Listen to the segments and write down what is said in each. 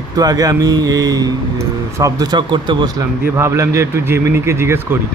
একটু আগে আমি এই শব্দচক করতে বসলাম, দিয়ে ভাবলাম যে একটু জেমিনিকে জিজ্ঞেস করি।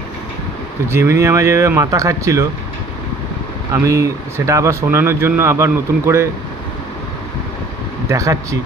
তো জেমিনি আমার যেভাবে মাথা খাচ্ছিল, আমি সেটা আবার শোনানোর জন্য আবার নতুন করে দেখাচ্ছি।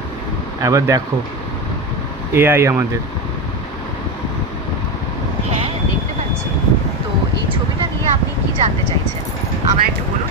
এবার দেখো এআই আমাদের। হ্যাঁ, দেখতে পাচ্ছি। তো এই ছবিটা নিয়ে আপনি কি জানতে চাইছেন আমায় একটু বলুন।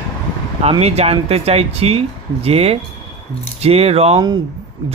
আমি জানতে চাইছি যে যে রং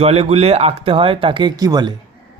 জলে গুলে আঁকতে হয় তাকে কি বলে?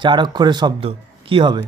4 অক্ষরের শব্দ কি হবে?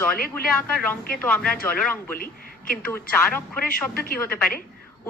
জলে গুলে আঁকা রঙকে তো আমরা জলরং বলি, কিন্তু 4 অক্ষরের শব্দ কি হতে পারে?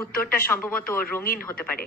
উত্তরটা সম্ভবত রঙিন হতে পারে।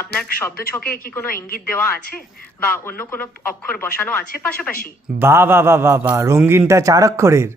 আপনার শব্দছকে কি কোনো ইঙ্গিত দেওয়া আছে, বা অন্য কোনো অক্ষর বসানো আছে পাশাপাশি? বাহ বাহ বাহ বাহ বাহ, রঙিনটা 4 অক্ষরের।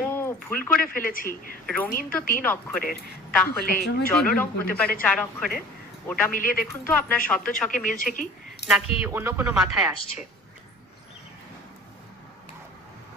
ও, ভুল করে ফেলেছি। রঙিন তো 3 অক্ষরের। তাহলে জলরং হতে পারে 4 অক্ষরের। ওটা মিলিয়ে দেখুন তো আপনার শব্দছকে মিলছে কি, নাকি অন্য কোনো মাথায় আসছে।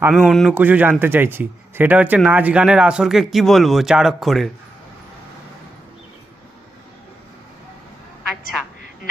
আমি অন্য কিছু জানতে চাইছি, সেটা হচ্ছে নাচ গানের আসরকে কি বলবো 4 অক্ষরের? আচ্ছা,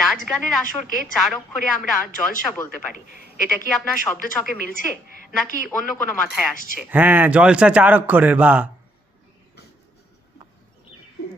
নাচ গানের আসরকে 4 অক্ষরে আমরা জলসা বলতে পারি। এটা কি আপনার শব্দছকে মিলছে, নাকি অন্য কোনো মাথায় আসছে? হ্যাঁ, জলসা 4 অক্ষরের। বাহ,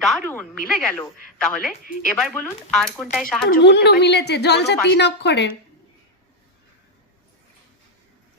দারুণ, মিলে গেল। তাহলে এবার বলুন আর কোনটায় সাহায্য করতে মুন্ডু পারি? মিলেছে, জলসা কোনো 3 অক্ষরের।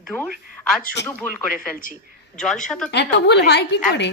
ধুর, আজ শুধু ভুল করে ফেলছি। জলসা তো 3 এত ভুল অক্ষরে। হয় কি করে?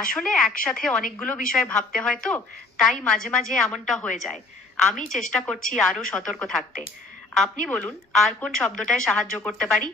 আসলে একসাথে অনেকগুলো বিষয় ভাবতে হয় তো, তাই মাঝে মাঝে এমনটা হয়ে যায়। আমি চেষ্টা করছি আরো সতর্ক থাকতে। আপনি বলুন আর কোন শব্দটায় সাহায্য করতে পারি?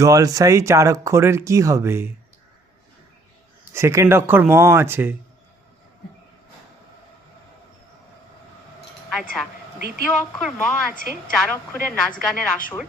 জলসাই 4 অক্ষরের কি হবে? সেকেন্ড অক্ষর ম আছে। আচ্ছা, দ্বিতীয় অক্ষর ম আছে, 4 অক্ষরের নাচ গানের আসর।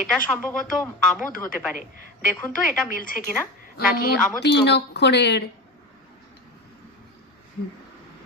এটা সম্ভবত আমোদ হতে পারে। দেখুন তো এটা মিলছে কিনা, নাকি আমোদ 3 অক্ষরের।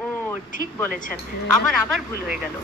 ও, ঠিক বলেছেন। আমার আবার ভুল হয়ে গেল।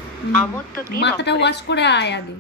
আমোদ তো 3 মাথাটা অক্ষরের। ওয়াশ করে আয় আগে।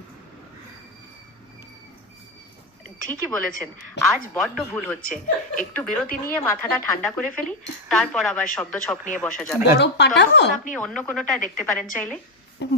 ঠিকই বলেছেন। আজ বড্ড ভুল হচ্ছে। একটু বিরতি নিয়ে মাথাটা ঠান্ডা করে ফেলি, তারপর আবার শব্দ ছক নিয়ে বসা যাবে। বরফ পাঠাবো? ততক্ষণ আপনি অন্য কোনোটা দেখতে পারেন চাইলে।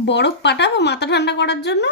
বরফ পাঠাবো মাথা ঠান্ডা করার জন্য?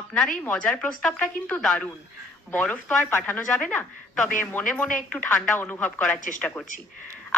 আপনার এই মজার প্রস্তাবটা কিন্তু দারুণ। বরফ তো আর পাঠানো যাবে না, তবে মনে মনে একটু ঠান্ডা অনুভব করার চেষ্টা করছি।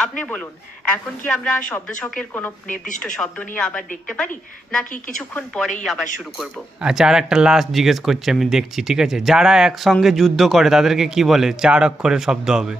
আপনি বলুন, এখন কি আমরা শব্দছকের কোনো নির্দিষ্ট শব্দ নিয়ে আবার দেখতে পারি, নাকি কিছুক্ষণ পরেই আবার শুরু করব? আচ্ছা, আর একটা লাস্ট জিজ্ঞেস করছি, আমি দেখছি। ঠিক আছে, যারা একসঙ্গে যুদ্ধ করে তাদেরকে কি বলে? 4 অক্ষরের শব্দ হবে।